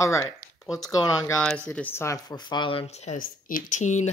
Alright, what's going on, guys? It is time for fire alarm test 18.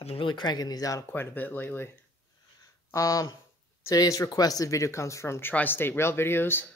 I've been really cranking these out quite a bit lately. Today's requested video comes from Tri-State Rail Videos.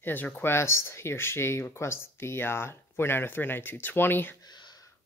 His request, he or she requested the 49039220,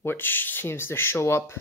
which seems to show up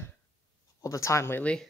all the time lately.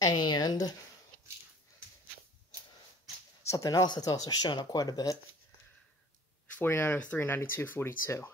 And something else that's also shown up quite a bit, 49039242.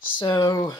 So,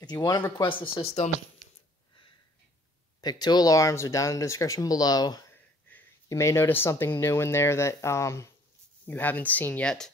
if you want to request the system, pick two alarms. They're down in the description below. You may notice something new in there that you haven't seen yet.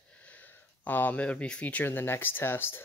It will be featured in the next test.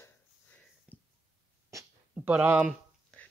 But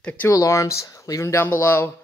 pick two alarms. Leave them down below.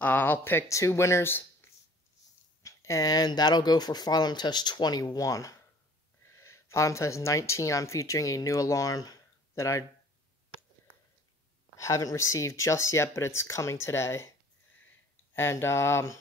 I'll pick two winners, and that'll go for fire alarm test 21. Fire alarm test 19, I'm featuring a new alarm that I haven't received just yet, but it's coming today. And fire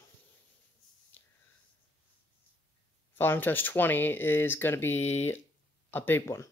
alarm test 20 is going to be a big one.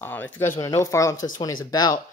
If you guys want to know what fire alarm test 20 is about,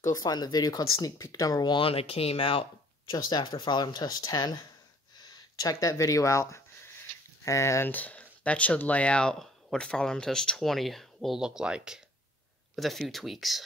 go find the video called Sneak Peek Number 1. It came out just after fire alarm test 10. Check that video out, and that should lay out what fire alarm test 20 will look like, with a few tweaks.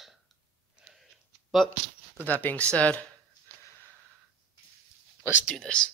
But with that being said, let's do this.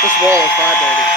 This wall is vibrating.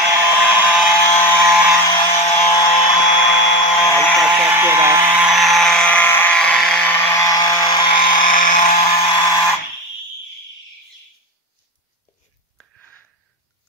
You probably can't feel that.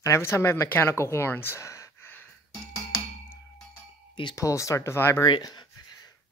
And every time I have mechanical horns, these poles start to vibrate.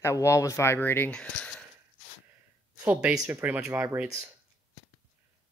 That wall was vibrating. This whole basement pretty much vibrates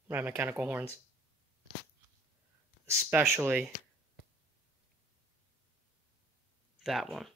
when I have mechanical horns. Especially that one.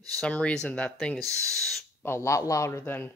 For some reason, that thing is a lot louder than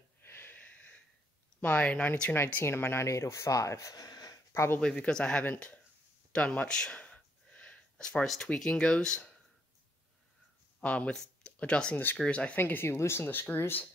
my 9219 and my 9805. Probably because I haven't done much as far as tweaking goes with adjusting the screws. I think if you loosen the screws,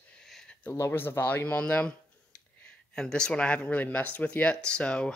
it lowers the volume on them. And this one I haven't really messed with yet, so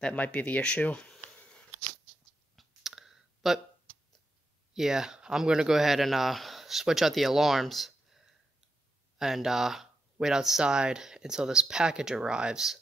that might be the issue. But yeah, I'm going to go ahead and switch out the alarms and wait outside until this package arrives.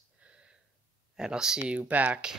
And I'll see you back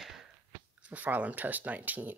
for fire alarm test 19.